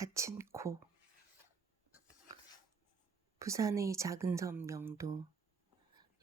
파친코. 부산의 작은 섬 영도.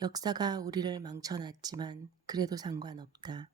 역사가 우리를 망쳐놨지만 그래도 상관없다.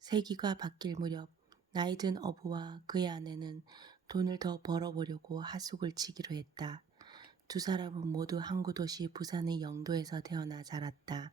세기가 바뀔 무렵 나이든 어부와 그의 아내는 돈을 더 벌어보려고 하숙을 치기로 했다. 두 사람은 모두 항구 도시 부산의 영도에서 태어나 자랐다.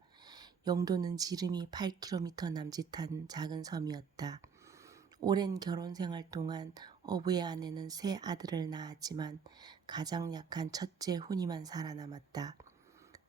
영도는 지름이 8km 남짓한 작은 섬이었다. 오랜 결혼 생활 동안 어부의 아내는 세 아들을 낳았지만 가장 약한 첫째 훈이만 살아남았다.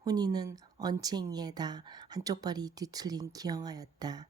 훈이는 언챙이에다 한쪽 발이 뒤틀린 기형아였다.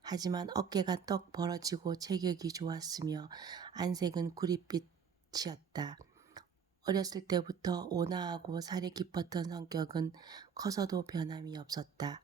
하지만 어깨가 떡 벌어지고 체격이 좋았으며 안색은 구릿빛이었다. 어렸을 때부터 온화하고 살이 깊었던 성격은 커서도 변함이 없었다.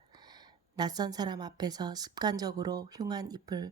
낯선 사람 앞에서 습관적으로 흉한 잎을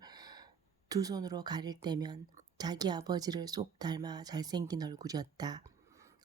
두 손으로 가릴 때면 자기 아버지를 쏙 닮아 잘생긴 얼굴이었다.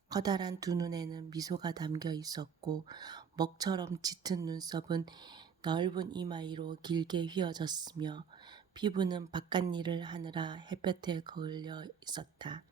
커다란 두 눈에는 미소가 담겨 있었고 먹처럼 짙은 눈썹은 넓은 이마위로 길게 휘어졌으며 피부는 바깥일을 하느라 햇볕에 걸려 있었다.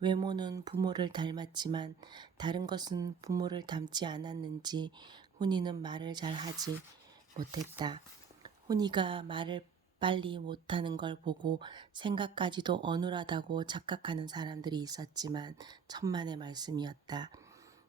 외모는 부모를 닮았지만 다른 것은 부모를 닮지 않았는지 훈이는 말을 잘 하지 못했다. 훈이가 말을 빨리 못하는 걸 보고 생각까지도 어눌하다고 착각하는 사람들이 있었지만 천만의 말씀이었다.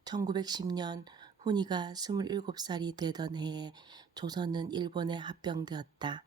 1910년 훈이가 27살이 되던 해에 조선은 일본에 합병되었다.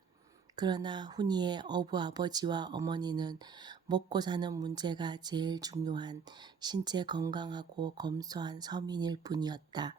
그러나 훈이의 어부 아버지와 어머니는 먹고 사는 문제가 제일 중요한 신체 건강하고 검소한 서민일 뿐이었다.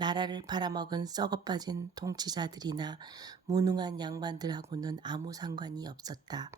나라를 팔아먹은 썩어빠진 통치자들이나 무능한 양반들하고는 아무 상관이 없었다.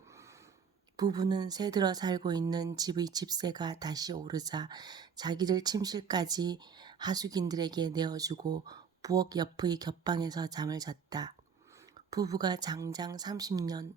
부부는 새들어 살고 있는 집의 집세가 다시 오르자 자기들 침실까지 하숙인들에게 내어주고 부엌 옆의 겹방에서 잠을 잤다. 부부가 장장 30여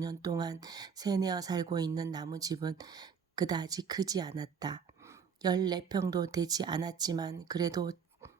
년 동안 새내어 살고 있는 나무집은 그다지 크지 않았다. 14평도 되지 않았지만 그래도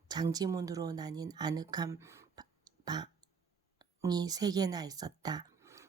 장지문으로 나뉜 아늑한 방이 3개나 있었다.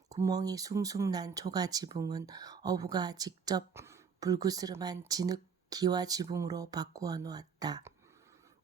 구멍이 숭숭 난 초가 지붕은 어부가 직접 불그스름한 진흙 기와 지붕으로 바꾸어 놓았다.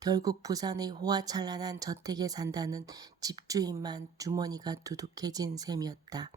결국 부산의 호화찬란한 저택에 산다는 집주인만 주머니가 두둑해진 셈이었다.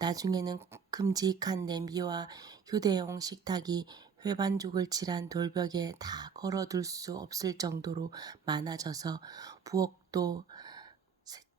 나중에는 큼직한 냄비와 휴대용 식탁이 회반죽을 칠한 돌벽에 다 걸어둘 수 없을 정도로 많아져서 부엌도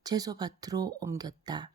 채소밭으로 옮겼다.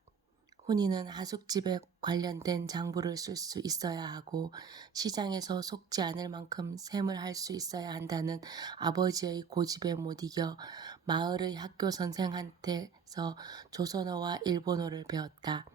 훈이는 하숙집에 관련된 장부를 쓸 수 있어야 하고 시장에서 속지 않을 만큼 셈을 할 수 있어야 한다는 아버지의 고집에 못 이겨 마을의 학교 선생한테서 조선어와 일본어를 배웠다.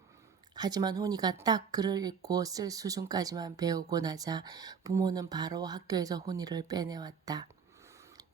하지만 훈이가 딱 글을 읽고 쓸 수준까지만 배우고 나자 부모는 바로 학교에서 훈이를 빼내왔다.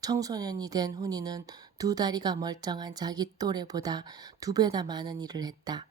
청소년이 된 훈이는 두 다리가 멀쩡한 자기 또래보다 2배나 많은 일을 했다.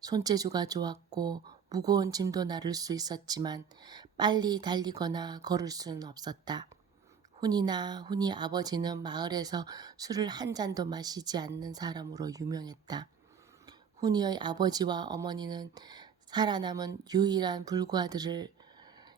손재주가 좋았고 무거운 짐도 나를 수 있었지만 빨리 달리거나 걸을 수는 없었다. 훈이나 훈이 아버지는 마을에서 술을 한 잔도 마시지 않는 사람으로 유명했다. 훈이의 아버지와 어머니는 살아남은 유일한 불구아들을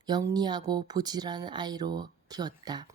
영리하고 부지런한 아이로 키웠다.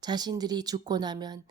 자신들이 죽고 나면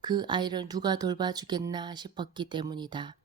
그 아이를 누가 돌봐주겠나 싶었기 때문이다.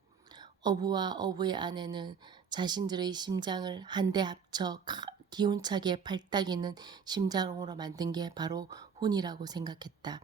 어부와 어부의 아내는 자신들의 심장을 한데 합쳐 기운차게 팔딱이는 심장으로 만든 게 바로 훈이라고 생각했다.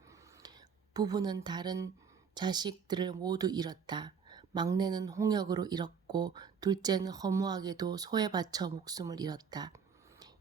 부부는 다른 자식들을 모두 잃었다. 막내는 홍역으로 잃었고 둘째는 허무하게도 소에 바쳐 목숨을 잃었다.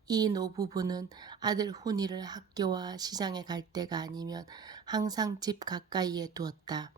이 노부부는 아들 훈이를 학교와 시장에 갈 때가 아니면 항상 집 가까이에 두었다.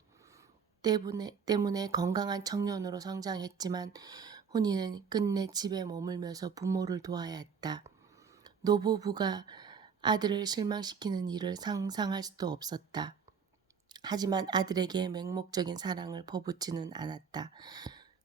때문에 건강한 청년으로 성장했지만 훈이는 끝내 집에 머물면서 부모를 도와야 했다. 노부부가 아들을 실망시키는 일을 상상할 수도 없었다. 하지만 아들에게 맹목적인 사랑을 퍼붓지는 않았다.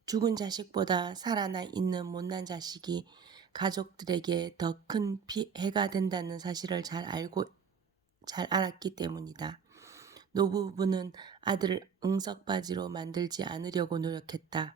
죽은 자식보다 살아나 있는 못난 자식이 가족들에게 더 큰 해가 된다는 사실을 잘 알았기 때문이다. 노부부는 아들을 응석바지로 만들지 않으려고 노력했다.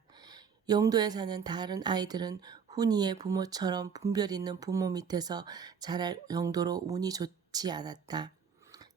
영도에 사는 다른 아이들은 훈이의 부모처럼 분별 있는 부모 밑에서 자랄 정도로 운이 좋지 않았다.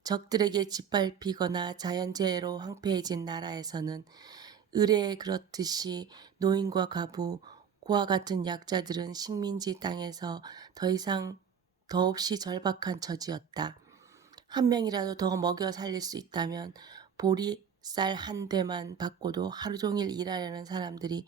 적들에게 짓밟히거나 자연재해로 황폐해진 나라에서는 의뢰에 그렇듯이 노인과 과부, 고아 같은 약자들은 식민지 땅에서 더 이상 더없이 절박한 처지였다. 한 명이라도 더 먹여 살릴 수 있다면 보리쌀 한 대만 받고도 하루 종일 일하려는 사람들이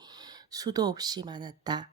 수도 없이 많았다.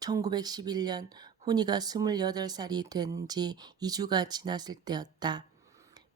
1911년 훈이가 28살이 된 지 2주가 지났을 때였다.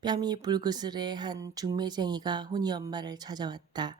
뺨이 불그스레한 중매쟁이가 훈이 엄마를 찾아왔다.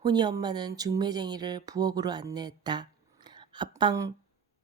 훈이 엄마는 중매쟁이를 부엌으로 안내했다.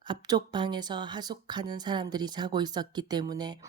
앞쪽 방에서 하숙하는 사람들이 자고 있었기 때문에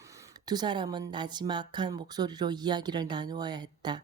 두 사람은 나지막한 목소리로 이야기를 나누어야 했다.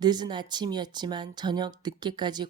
늦은 아침이었지만 저녁 늦게까지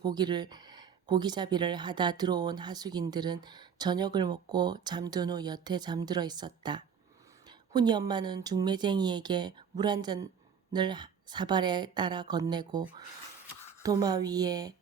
고기잡이를 하다 들어온 하숙인들은 저녁을 먹고 잠든 후 여태 잠들어 있었다. 훈이 엄마는 중매쟁이에게 물 한 잔을 사발에 따라 건네고 도마 위의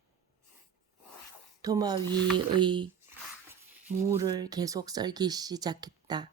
무를 계속 썰기 시작했다.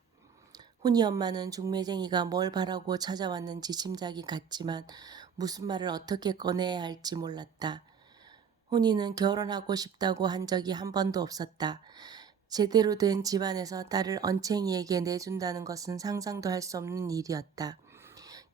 훈이 엄마는 중매쟁이가 뭘 바라고 찾아왔는지 짐작이 갔지만 무슨 말을 어떻게 꺼내야 할지 몰랐다. 훈이는 결혼하고 싶다고 한 적이 한 번도 없었다. 제대로 된 집안에서 딸을 언챙이에게 내준다는 것은 상상도 할 수 없는 일이었다.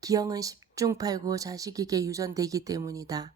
기형은 10중 8구 자식에게 유전되기 때문이다.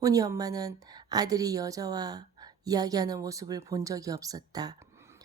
훈이 엄마는 아들이 여자와 이야기하는 모습을 본 적이 없었다.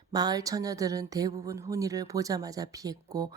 마을 처녀들은 대부분 훈이를 보자마자 피했고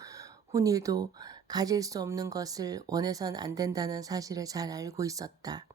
훈이도 가질 수 없는 것을 원해선 안 된다는 사실을 잘 알고 있었다.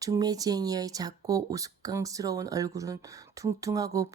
중매쟁이의 작고 우스꽝스러운 얼굴은 퉁퉁하고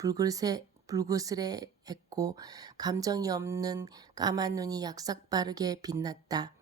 불그스레했고 감정이 없는 까만 눈이 약삭빠르게 빛났다.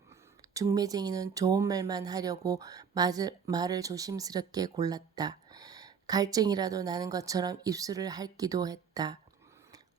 중매쟁이는 좋은 말만 하려고 말을 조심스럽게 골랐다. 갈증이라도 나는 것처럼 입술을 핥기도 했다.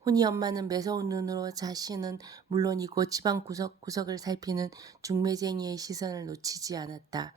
훈이 엄마는 매서운 눈으로 자신은 물론이고 집안 구석구석을 살피는 중매쟁이의 시선을 놓치지 않았다.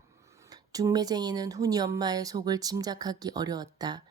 중매쟁이는 훈이 엄마의 속을 짐작하기 어려웠다.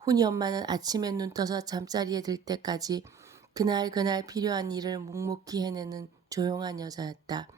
훈이 엄마는 아침에 눈 떠서 잠자리에 들 때까지 그날 필요한 일을 묵묵히 해내는 조용한 여자였다.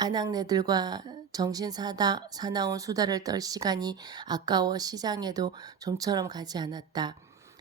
아낙네들과 정신 사나운 수다를 떨 시간이 아까워 시장에도 좀처럼 가지 않았다.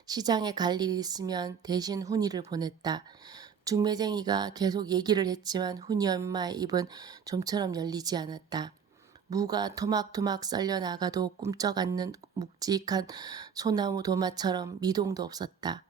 시장에 갈 일이 있으면 대신 훈이를 보냈다. 중매쟁이가 계속 얘기를 했지만 훈이 엄마의 입은 좀처럼 열리지 않았다. 무가 토막토막 썰려 나가도 꿈쩍 않는 묵직한 소나무 도마처럼 미동도 없었다.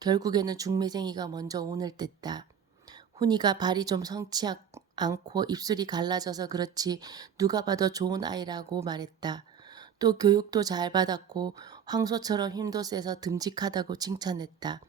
결국에는 중매쟁이가 먼저 운을 뗐다. 훈이가 발이 좀 성치 않고 입술이 갈라져서 그렇지 누가 봐도 좋은 아이라고 말했다. 또 교육도 잘 받았고 황소처럼 힘도 세서 듬직하다고 칭찬했다.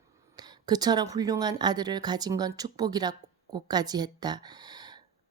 그처럼 훌륭한 아들을 가진 건 축복이라고까지 했다.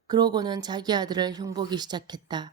그러고는 자기 아들을 흉보기 시작했다.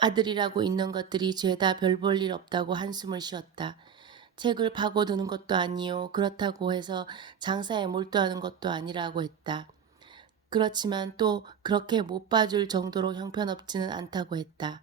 아들이라고 있는 것들이 죄다 별 볼 일 없다고 한숨을 쉬었다. 책을 파고드는 것도 아니요. 그렇다고 해서 장사에 몰두하는 것도 아니라고 했다. 그렇지만 또 그렇게 못 봐줄 정도로 형편없지는 않다고 했다.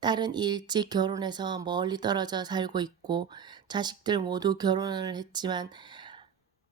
딸은 일찍 결혼해서 멀리 떨어져 살고 있고 자식들 모두 결혼을 했지만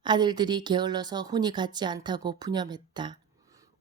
아들들이 게을러서 혼이 같지 않다고 푸념했다.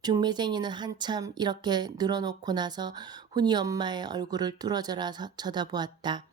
중매쟁이는 한참 이렇게 늘어놓고 나서 훈이 엄마의 얼굴을 뚫어져라 쳐다보았다.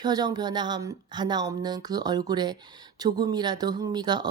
표정 변화 하나 없는 그 얼굴에 조금이라도 흥미가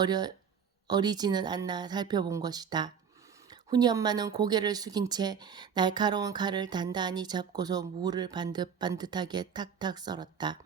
어리지는 않나 살펴본 것이다. 훈이 엄마는 고개를 숙인 채 날카로운 칼을 단단히 잡고서 무를 반듯반듯하게 탁탁 썰었다.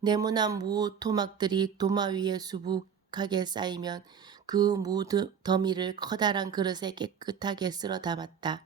네모난 무 토막들이 도마 위에 수북하게 쌓이면 그 무 더미를 커다란 그릇에 깨끗하게 쓸어 담았다.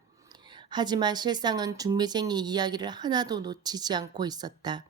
하지만 실상은 중매쟁이 이야기를 하나도 놓치지 않고 있었다.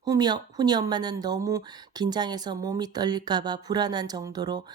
훈이 엄마는 너무 긴장해서 몸이 떨릴까봐 불안한 정도로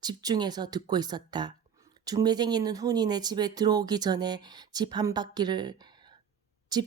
집중해서 듣고 있었다. 중매쟁이는 훈이네 집에 들어오기 전에 집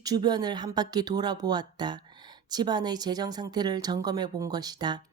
주변을 한 바퀴 돌아보았다. 집안의 재정 상태를 점검해 본 것이다.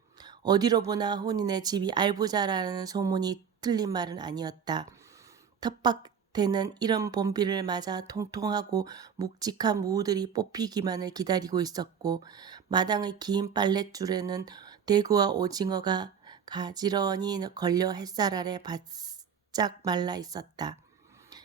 어디로 보나 훈이네 집이 알부자라는 소문이 틀린 말은 아니었다. 겉에는 이런 봄비를 맞아 통통하고 묵직한 무들이 뽑히기만을 기다리고 있었고 마당의 긴 빨랫줄에는 대구와 오징어가 가지런히 걸려 햇살 아래 바짝 말라 있었다.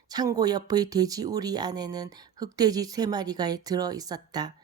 창고 옆의 돼지 우리 안에는 흑돼지 3마리가 들어 있었다.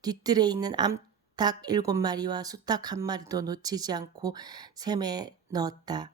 뒤뜰에 있는 암탉 7마리와 수탉 1마리도 놓치지 않고 샘에 넣었다.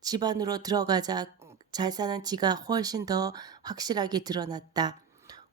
집 안으로 들어가자 잘 사는 지가 훨씬 더 확실하게 드러났다.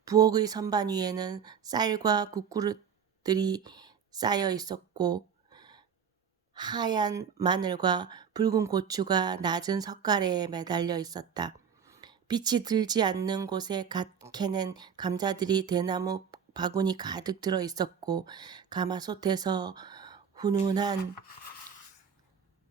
부엌의 선반 위에는 쌀과 국그릇들이 쌓여 있었고 하얀 마늘과 붉은 고추가 낮은 석가래에 매달려 있었다. 빛이 들지 않는 곳에 갓 캐낸 감자들이 대나무 바구니 가득 들어 있었고 가마솥에서 훈훈한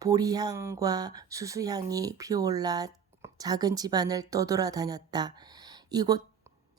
보리향과 수수향이 피어올라 작은 집안을 떠돌아다녔다. 이곳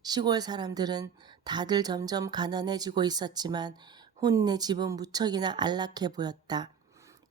시골 사람들은 다들 점점 가난해지고 있었지만 훈이네 집은 무척이나 안락해 보였다.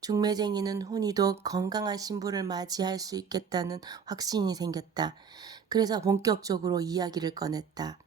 중매쟁이는 훈이도 건강한 신부를 맞이할 수 있겠다는 확신이 생겼다. 그래서 본격적으로 이야기를 꺼냈다.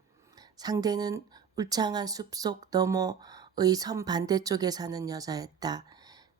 상대는 울창한 숲속 너머의 섬 반대쪽에 사는 여자였다.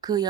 그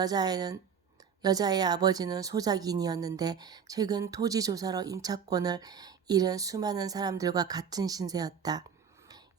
여자의 아버지는 소작인이었는데 최근 토지 조사로 임차권을 잃은 수많은 사람들과 같은 신세였다.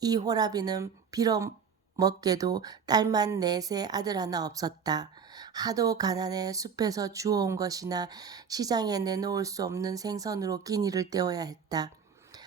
이 호라비는 빌어먹게도 딸만 넷에 아들 하나 없었다. 하도 가난해 숲에서 주워온 것이나 시장에 내놓을 수 없는 생선으로 끼니를 때워야 했다.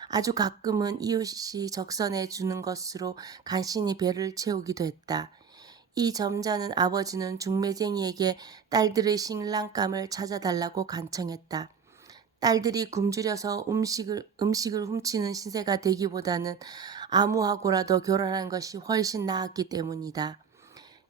아주 가끔은 이웃이 적선해 주는 것으로 간신히 배를 채우기도 했다. 이 점잖은 아버지는 중매쟁이에게 딸들의 신랑감을 찾아달라고 간청했다. 딸들이 굶주려서 음식을 훔치는 신세가 되기보다는 아무하고라도 결혼한 것이 훨씬 나았기 때문이다.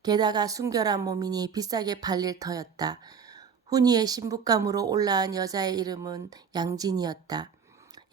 게다가 순결한 몸이니 비싸게 팔릴 터였다. 훈이의 신부감으로 올라온 여자의 이름은 양진이었다.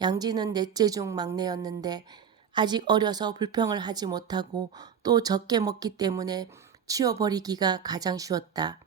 양진은 넷째 중 막내였는데 아직 어려서 불평을 하지 못하고 또 적게 먹기 때문에 치워버리기가 가장 쉬웠다.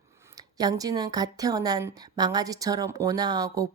양진은 갓 태어난 망아지처럼 온화하고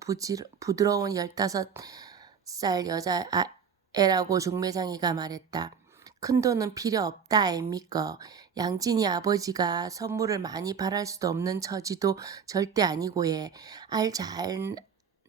부드러운 15살 여자애라고 중매장이가 말했다. 큰돈은 필요 없다 아닙니까? 양진이 아버지가 선물을 많이 바랄 수도 없는 처지도 절대 아니고 예. 알 잘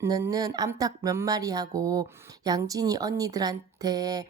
넣는 암탉 몇 마리하고 양진이 언니들한테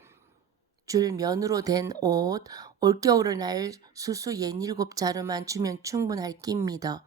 줄 면으로 된 옷, 올겨울을 날 수수 67자루만 주면 충분할 깁니다.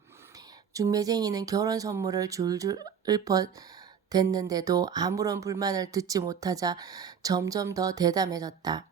중매쟁이는 결혼 선물을 줄줄 읊어댔는데도 아무런 불만을 듣지 못하자 점점 더 대담해졌다.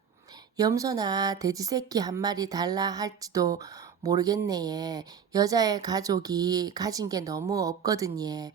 염소나 돼지 새끼 1마리 달라 할지도 모르겠네. 예. 여자의 가족이 가진 게 너무 없거든. 예.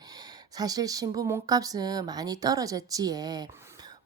사실 신부 몸값은 많이 떨어졌지. 예.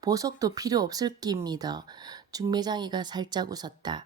보석도 필요 없을 깁니다. 중매장이가 살짝 웃었다.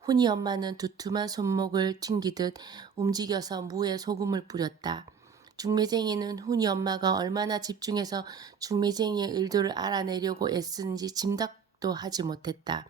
훈이 엄마는 두툼한 손목을 튕기듯 움직여서 무에 소금을 뿌렸다. 중매쟁이는 훈이 엄마가 얼마나 집중해서 중매쟁이의 의도를 알아내려고 애쓰는지 짐작도 하지 못했다.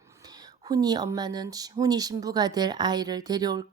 훈이 엄마는 훈이 신부가 될 아이를 데려올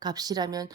값이라면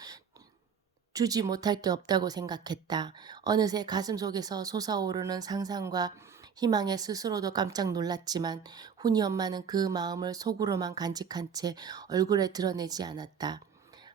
주지 못할 게 없다고 생각했다. 어느새 가슴속에서 솟아오르는 상상과 희망에 스스로도 깜짝 놀랐지만 훈이 엄마는 그 마음을 속으로만 간직한 채 얼굴에 드러내지 않았다.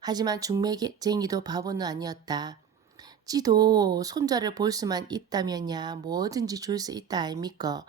하지만 중매쟁이도 바보는 아니었다. 찌도 손자를 볼 수만 있다면야 뭐든지 줄 수 있다 아닙니까?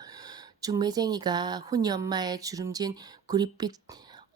중매쟁이가 훈이 엄마의 주름진 구릿빛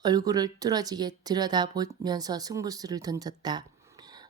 얼굴을 뚫어지게 들여다보면서 승부수를 던졌다.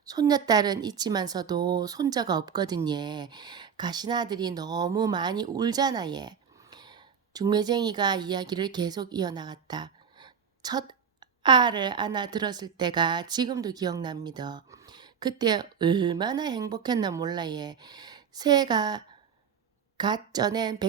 손녀딸은 있지만서도 손자가 없거든요. 가신 아들이 너무 많이 울잖아 예. 중매쟁이가 이야기를 계속 이어나갔다. 첫 알을 안아 들었을 때가 지금도 기억납니다. 그때 얼마나 행복했나 몰라 예. 새가 갓 쪄낸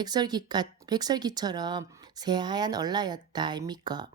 백설기처럼 새하얀 얼라였다 아닙니까?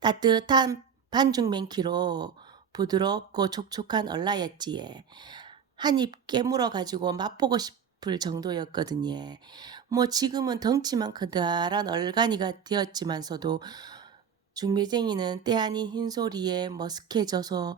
따뜻한 반죽 맨키로 부드럽고 촉촉한 얼라였지에. 한 입 깨물어 가지고 맛보고 싶을 정도였거든요. 뭐 지금은 덩치만 커다란 얼간이가 되었지만서도 중매쟁이는 때 아닌 흰소리에 머쓱해져서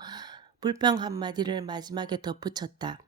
불평 한마디를 마지막에 덧붙였다.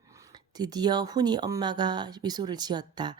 드디어 훈이 엄마가 미소를 지었다.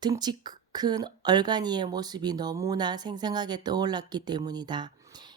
등치 큰 얼간이의 모습이 너무나 생생하게 떠올랐기 때문이다.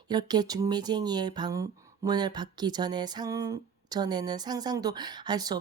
이렇게 중매쟁이의 방문을 받기 전에는 상상도 할 수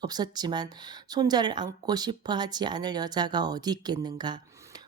없었지만 손자를 안고 싶어 하지 않을 여자가 어디 있겠는가.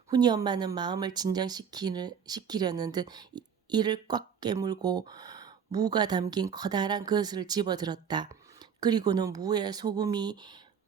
훈이 엄마는 마음을 시키려는 듯 이를 꽉 깨물고 무가 담긴 커다란 그릇을 집어들었다. 그리고는 무에 소금이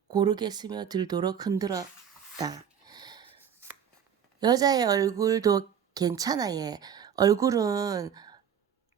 고르게 스며들도록 흔들었다. 여자의 얼굴도 괜찮아 얘. 얼굴은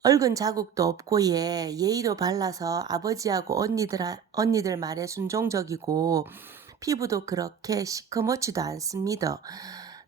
얼근 자국도 없고 얘. 예의도 발라서 아버지하고 언니들 말에 순종적이고 피부도 그렇게 시커멓지도 않습니다.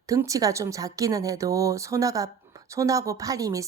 등치가 좀 작기는 해도 손하고 팔 힘이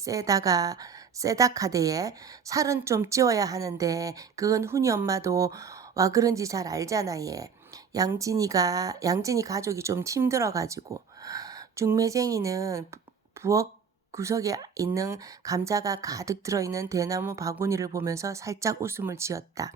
세다카대에 살은 좀 찌워야 하는데 그건 훈이 엄마도 와 그런지 잘 알잖아 얘. 양진이 가족이 좀 힘들어가지고. 중매쟁이는 부엌 구석에 있는 감자가 가득 들어있는 대나무 바구니를 보면서 살짝 웃음을 지었다.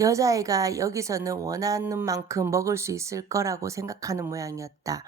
여자애가 여기서는 원하는 만큼 먹을 수 있을 거라고 생각하는 모양이었다.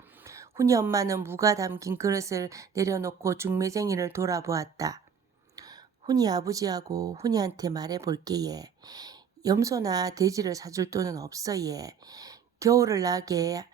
훈이 엄마는 무가 담긴 그릇을 내려놓고 중매쟁이를 돌아보았다. 훈이 아버지하고 훈이한테 말해볼게 얘. 염소나 돼지를 사줄 돈은 없어 얘. 겨울을 나게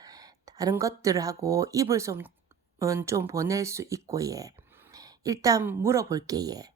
다른 것들을 하고 이불 좀 보낼 수 있고 얘. 일단 물어볼게 얘.